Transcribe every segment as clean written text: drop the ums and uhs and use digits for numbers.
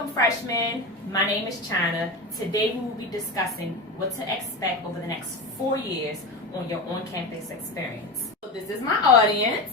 Welcome freshmen, my name is China. Today we will be discussing what to expect over the next 4 years on your on-campus experience. So this is my audience.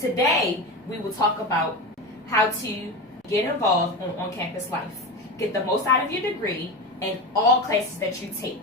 Today we will talk about how to get involved on-campus life, get the most out of your degree and all classes that you take,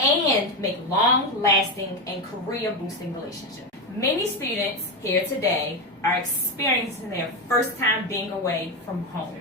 and make long-lasting and career-boosting relationships. Many students here today are experiencing their first time being away from home.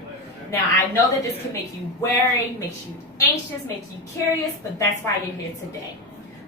Now, I know that this can make you worried, makes you anxious, makes you curious, but that's why you're here today.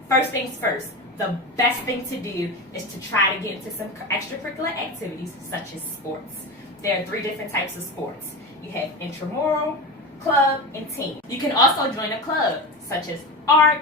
First things first, the best thing to do is to try to get into some extracurricular activities such as sports. There are 3 different types of sports. You have intramural, club, and team. You can also join a club such as art,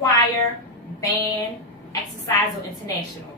choir, band, exercise, or international.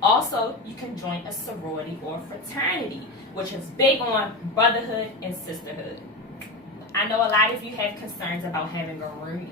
Also, you can join a sorority or fraternity, which is big on brotherhood and sisterhood. I know a lot of you have concerns about having a roommate.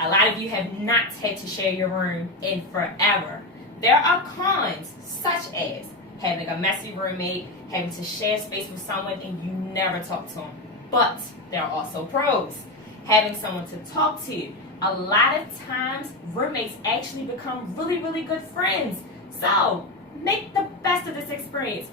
A lot of you have not had to share your room in forever. There are cons, such as having a messy roommate, having to share space with someone and you never talk to them. But there are also pros, having someone to talk to. A lot of times, roommates actually become really, really good friends. So, make the best of this experience.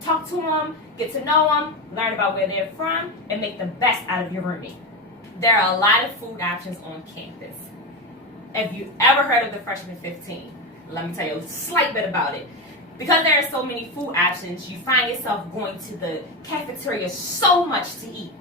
Talk to them, get to know them, learn about where they're from, and make the best out of your roommate. There are a lot of food options on campus. If you've ever heard of the Freshman 15, let me tell you a slight bit about it. Because there are so many food options, you find yourself going to the cafeteria so much to eat,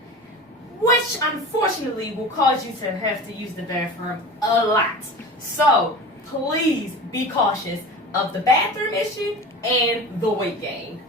which unfortunately will cause you to have to use the bathroom a lot. So please be cautious of the bathroom issue and the weight gain.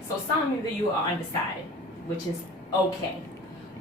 So some of you are undecided, which is okay.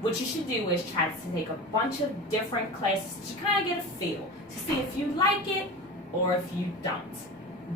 What you should do is try to take a bunch of different classes to kind of get a feel, to see if you like it or if you don't.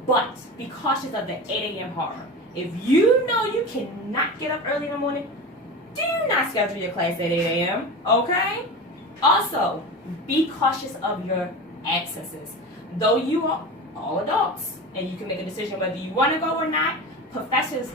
But be cautious of the 8 a.m. horror. If you know you cannot get up early in the morning, do not schedule your class at 8 a.m., okay? Also, be cautious of your accesses. Though you are all adults and you can make a decision whether you want to go or not, professors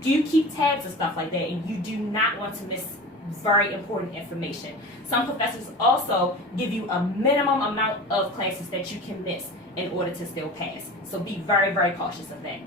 do keep tabs and stuff like that, and you do not want to miss very important information. Some professors also give you a minimum amount of classes that you can miss in order to still pass. So be very, very cautious of that.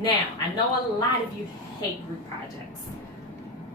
Now, I know a lot of you hate group projects,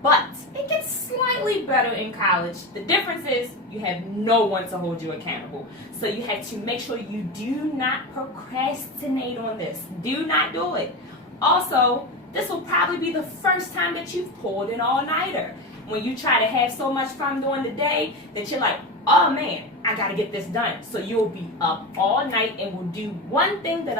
but it gets slightly better in college. The difference is you have no one to hold you accountable. So you have to make sure you do not procrastinate on this. Do not do it. Also, this will probably be the first time that you've pulled an all-nighter. When you try to have so much fun during the day that you're like, oh man, I gotta get this done. So you'll be up all night and will do one thing that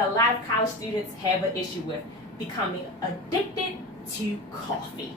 a lot of college students have an issue with, becoming addicted to coffee.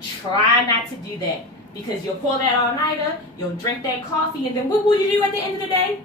Try not to do that, because you'll pull that all-nighter, you'll drink that coffee, and then what will you do at the end of the day?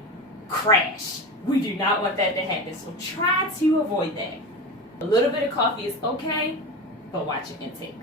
Crash. We do not want that to happen, so try to avoid that. A little bit of coffee is okay, but watch your intake.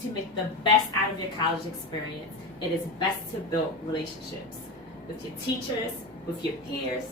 To make the best out of your college experience, it is best to build relationships with your teachers, with your peers,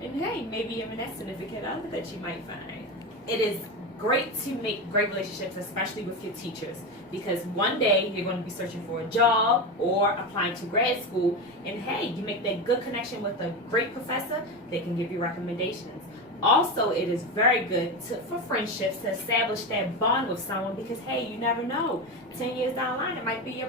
and hey, maybe even that significant other that you might find. It is great to make great relationships, especially with your teachers, because one day you're going to be searching for a job or applying to grad school, and hey, you make that good connection with a great professor, they can give you recommendations. Also, it is very good for friendships to establish that bond with someone, because hey, you never know, 10 years down the line it might be your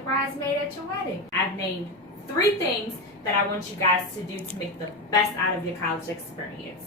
bridesmaid at your wedding. I've named 3 things that I want you guys to do to make the best out of your college experience.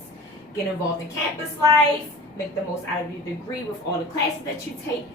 Get involved in campus life, make the most out of your degree with all the classes that you take,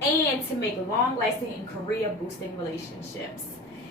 and to make long-lasting and career-boosting relationships.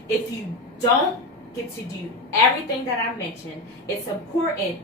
If you don't get to do everything that I mentioned, it's important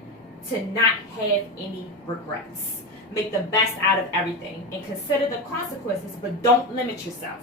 to not have any regrets. Make the best out of everything and consider the consequences, but don't limit yourself.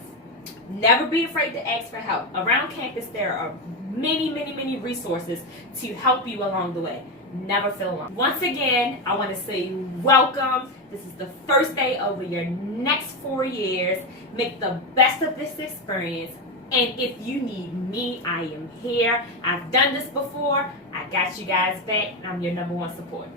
Never be afraid to ask for help. Around campus, there are many, many, many resources to help you along the way. Never feel alone. Once again, I want to say welcome. This is the first day of your next 4 years. Make the best of this experience. And if you need me, I am here. I've done this before. I got you guys back. I'm your #1 support.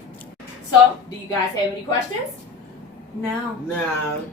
So, do you guys have any questions? No. No.